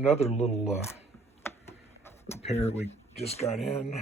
another little repair we just got in.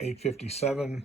857.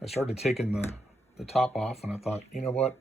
I started taking the top off, and I thought, you know what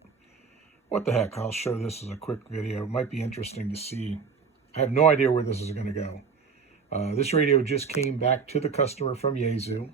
the heck, I'll show this as a quick video. It might be interesting to see. I have no idea where this is going to go. This radio just came back to the customer from Yaesu,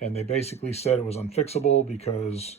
and they basically said it was unfixable because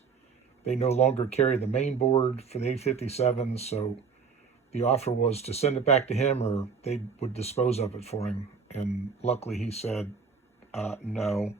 they no longer carry the main board for the 857, so the offer was to send it back to him or they would dispose of it for him. And luckily he said, no,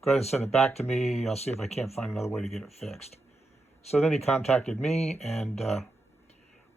go ahead and send it back to me. I'll see if I can't find another way to get it fixed. So then he contacted me, and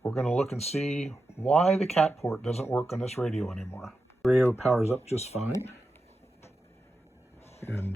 we're going to look and see why the cat port doesn't work on this radio anymore. The radio powers up just fine. And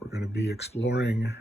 we're going to be exploring,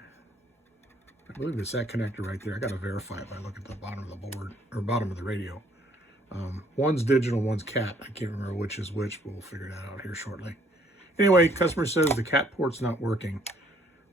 I believe it's that connector right there. I got to verify if I look at the bottom of the board, or bottom of the radio. One's digital, one's cat. I can't remember which is which, but we'll figure that out here shortly. Anyway, customer says the cat port's not working.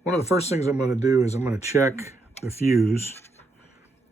One of the first things I'm going to do is I'm going to check the fuse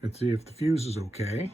and see if the fuse is okay.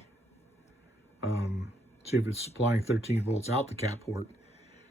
See if it's supplying 13 volts out the cat port.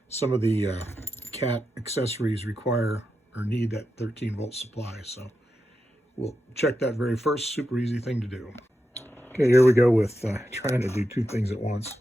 Some of the cat accessories require or need that 13 volt supply, so we'll check that very first. Super easy thing to do. Okay, here we go with trying to do two things at once.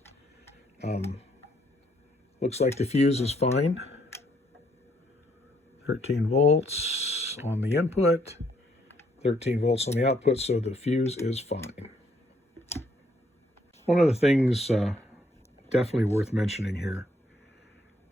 Looks like the fuse is fine. 13 volts on the input, 13 volts on the output, so the fuse is fine. One of the things definitely worth mentioning here,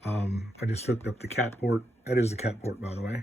I just hooked up the cat port, that is the cat port by the way,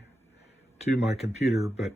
to my computer, but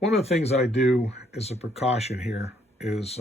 one of the things I do as a precaution here is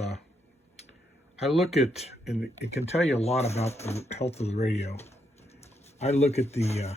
I look at, and it can tell you a lot about the health of the radio, I look at the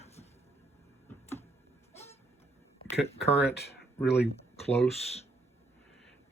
current really close,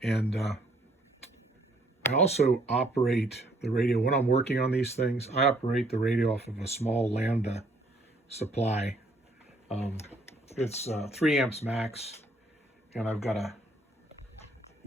and I also operate the radio when I'm working on these things. I operate the radio off of a small lambda supply. It's 3 amps max, and I've got a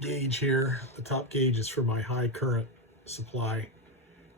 gauge here. The top gauge is for my high current supply,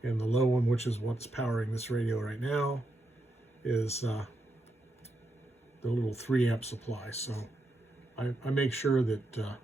and the low one, which is what's powering this radio right now, is the little 3 amp supply. So I make sure that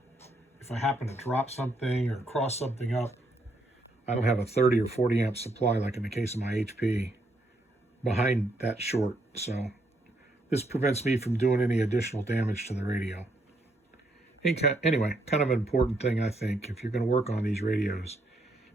if I happen to drop something or cross something up, I don't have a 30 or 40 amp supply like in the case of my HP behind that short. So this prevents me from doing any additional damage to the radio. Anyway, kind of an important thing, I think, if you're going to work on these radios,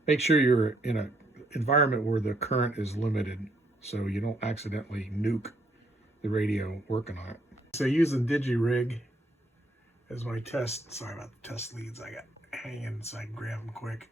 make sure you're in an environment where the current is limited so you don't accidentally nuke the radio working on it. So using DigiRig as my test, sorry about the test leads I got hanging so I can grab them quick.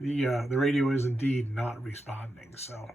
The radio is indeed not responding, so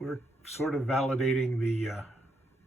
we're sort of validating the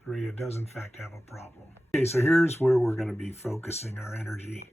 radio does in fact have a problem. Okay, so here's where we're going to be focusing our energy.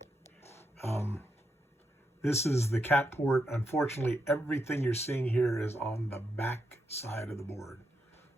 This is the cat port. Unfortunately, everything you're seeing here is on the back side of the board.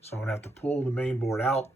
So I'm going to have to pull the main board out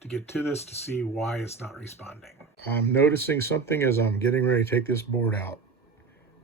to get to this to see why it's not responding. I'm noticing something as I'm getting ready to take this board out.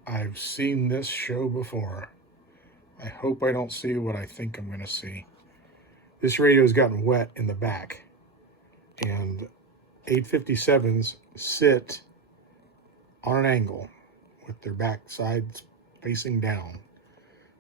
I've seen this show before. I hope I don't see what I think I'm going to see. This radio's gotten wet in the back, and 857s sit on an angle with their back sides facing down.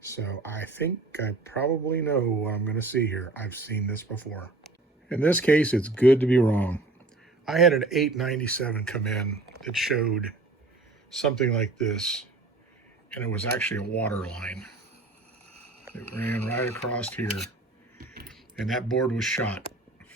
So I think I probably know what I'm going to see here. I've seen this before. In this case, it's good to be wrong. I had an 897 come in that showed something like this, and it was actually a water line. It ran right across here, and that board was shot.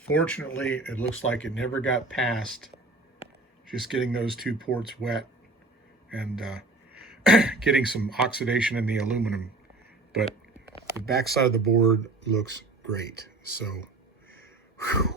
Fortunately, it looks like it never got past just getting those two ports wet and getting some oxidation in the aluminum. But the backside of the board looks great. So, whew.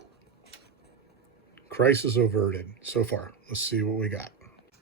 Crisis averted so far. Let's see what we got.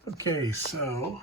Okay, so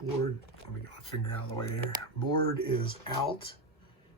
board, let me get my finger out of the way here. Board is out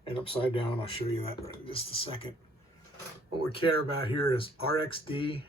and upside down. I'll show you that in just a second. What we care about here is RXD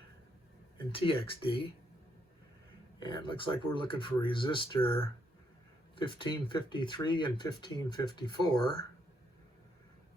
and TXD. And it looks like we're looking for resistor 1553 and 1554.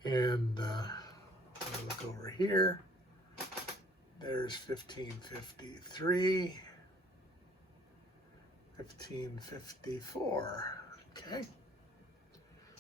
And look over here. There's 1553, 1554. Okay.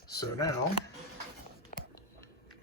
So now,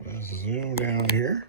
let's zoom down here.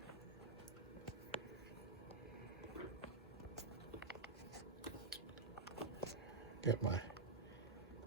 Got my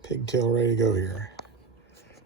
pigtail ready to go here.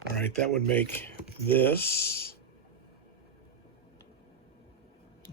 All right, that would make this.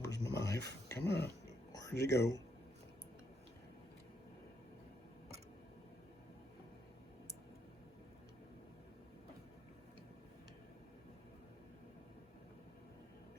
Where's my knife? Come on. Where'd you go?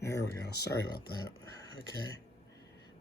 There we go. Sorry about that. Okay.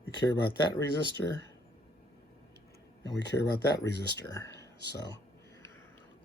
We care about that resistor. And we care about that resistor. So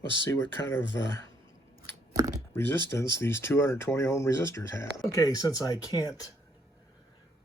let's see what kind of resistance these 220 ohm resistors have. Okay, since I can't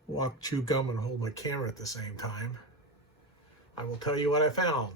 walk, chew gum, and hold my camera at the same time, I will tell you what I found.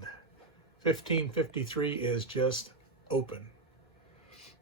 1553 is just open.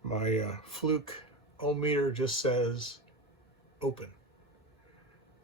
My fluke ohm meter just says open.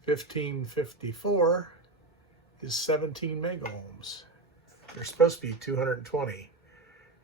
1554 is 17 mega ohms. They're supposed to be 220.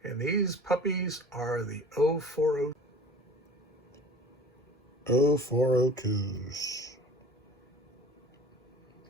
And these puppies are the 0402s.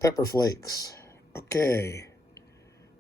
Pepper flakes. Okay.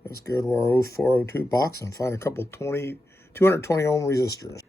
Let's go to our 0402 box and find a couple 220 ohm resistors.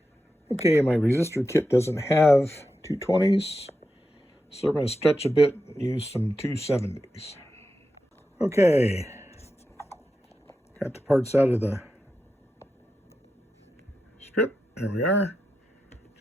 Okay, my resistor kit doesn't have 220s, so we're going to stretch a bit and use some 270s. Okay, got the parts out of the strip. There we are.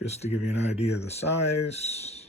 Just to give you an idea of the size.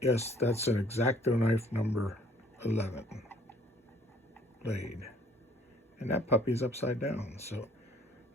Yes, that's an X-Acto knife number 11 blade. And that puppy's upside down. So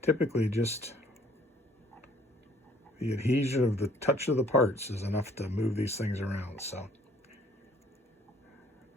typically just the adhesion of the touch of the parts is enough to move these things around. So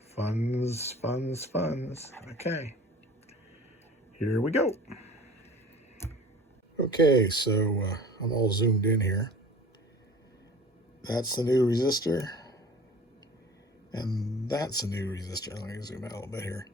funds, funds, funds. Okay, here we go. Okay, so I'm all zoomed in here. That's the new resistor. And that's a new resistor. Let me zoom out a little bit here.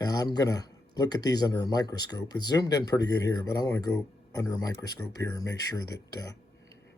Now I'm going to look at these under a microscope. It's zoomed in pretty good here, but I want to go under a microscope here and make sure that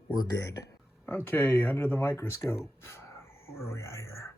we're good. Okay, under the microscope. Where are we at here?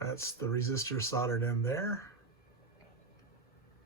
That's the resistor soldered in there.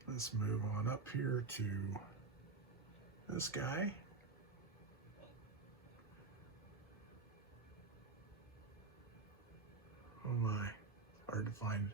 Let's move on up here to this guy. Oh my, hard to find.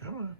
Come on.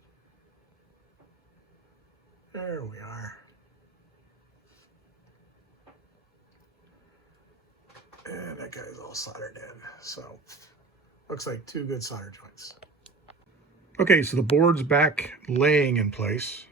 There we are. And that guy's all soldered in. So looks like two good solder joints. Okay, so the board's back laying in place.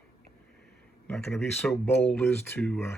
Not going to be so bold as to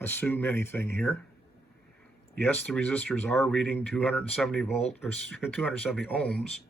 assume anything here. Yes, the resistors are reading 270 volt or 270 ohms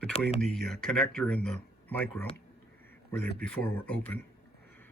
between the connector and the micro, where they before were open.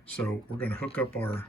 So we're going to hook up our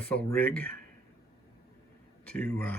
FL rig to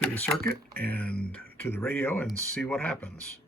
the circuit and to the radio and see what happens.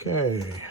Okay,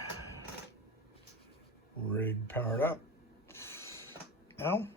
rig powered up. Now,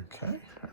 okay, I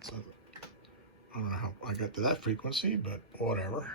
don't know how I got to that frequency, but whatever.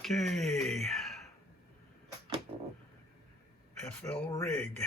Okay, FL rig.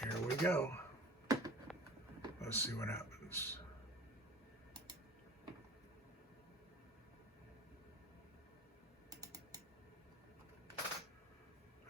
Here we go. Let's see what happens.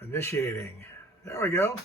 Initiating. There we go.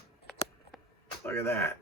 Look at that.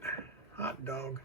Hot dog.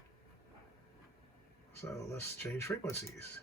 So let's change frequencies.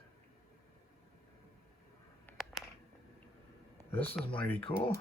This is mighty cool.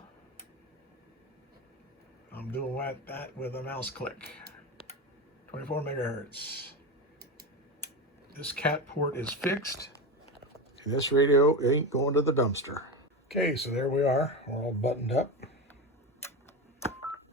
I'm doing that with a mouse click. 24 megahertz. This cat port is fixed. And this radio ain't going to the dumpster. Okay, so there we are. We're all buttoned up.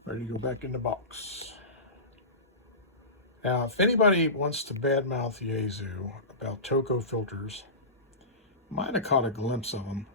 Ready to go back in the box. Now, if anybody wants to badmouth Yaesu about Toco filters, might have caught a glimpse of them.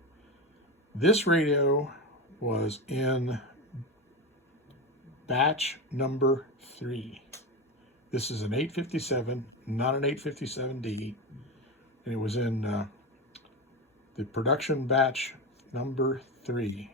This radio was in batch number 3. This is an 857, not an 857D, and it was in the production batch number 3.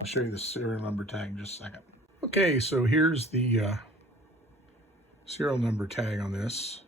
I'll show you the serial number tag in just a second. Okay, so here's the serial number tag on this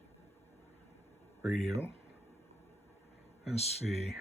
radio. Let's see.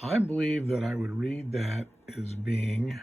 I believe that I would read that as being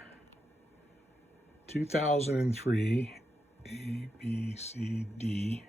2003 A, B, C, D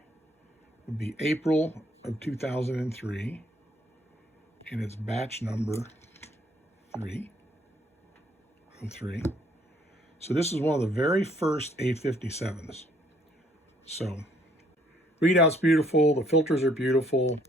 would be April of 2003, and it's batch number 3. So this is one of the very first 857s. So readout's beautiful, the filters are beautiful,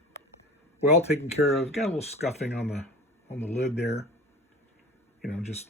well taken care of. Got a little scuffing on the lid there. You know, just,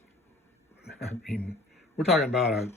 I mean, we're talking about a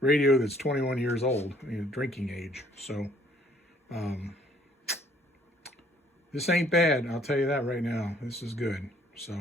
radio that's 21 years old, you know, drinking age. So this ain't bad, I'll tell you that right now. This is good. So,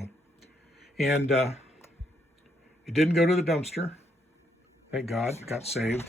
and it didn't go to the dumpster. Thank God, it got saved.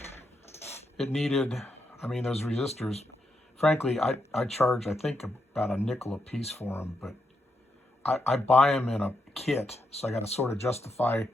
It needed, I mean, those resistors, frankly, I charge, I think, about a nickel a piece for them, but I buy them in a kit, so I got to sort of justify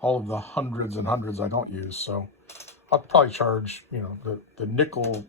all of the hundreds and hundreds I don't use. So I'll probably charge, you know, the nickel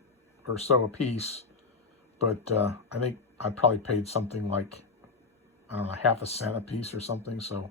or so a piece, but I think I probably paid something like, I don't know, half a cent a piece or something. So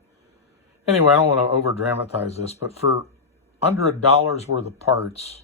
anyway, I don't want to over dramatize this, but for under $1 worth of parts,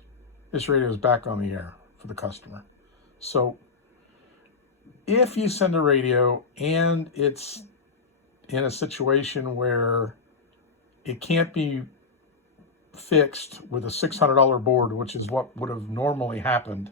this radio is back on the air for the customer. So if you send a radio and it's in a situation where it can't be fixed with a $600 board, which is what would have normally happened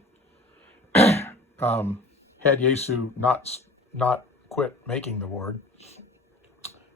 had Yaesu not quit making the board,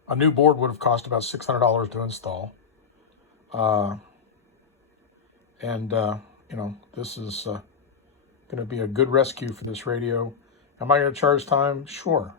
a new board would have cost about $600 to install. You know, this is going to be a good rescue for this radio. Am I going to charge time? Sure.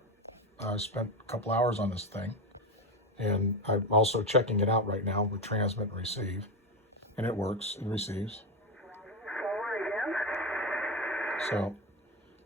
I spent a couple hours on this thing, and I'm also checking it out right now with transmit and receive, and it works and receives. So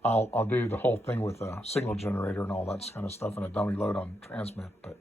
I'll do the whole thing with a signal generator and all that kind of stuff and a dummy load on transmit. But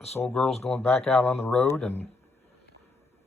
this old girl's going back out on the road and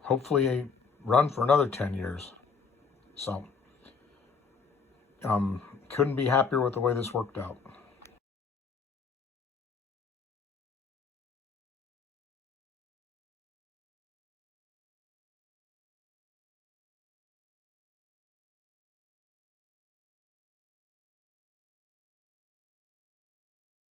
hopefully run for another 10 years. So couldn't be happier with the way this worked out.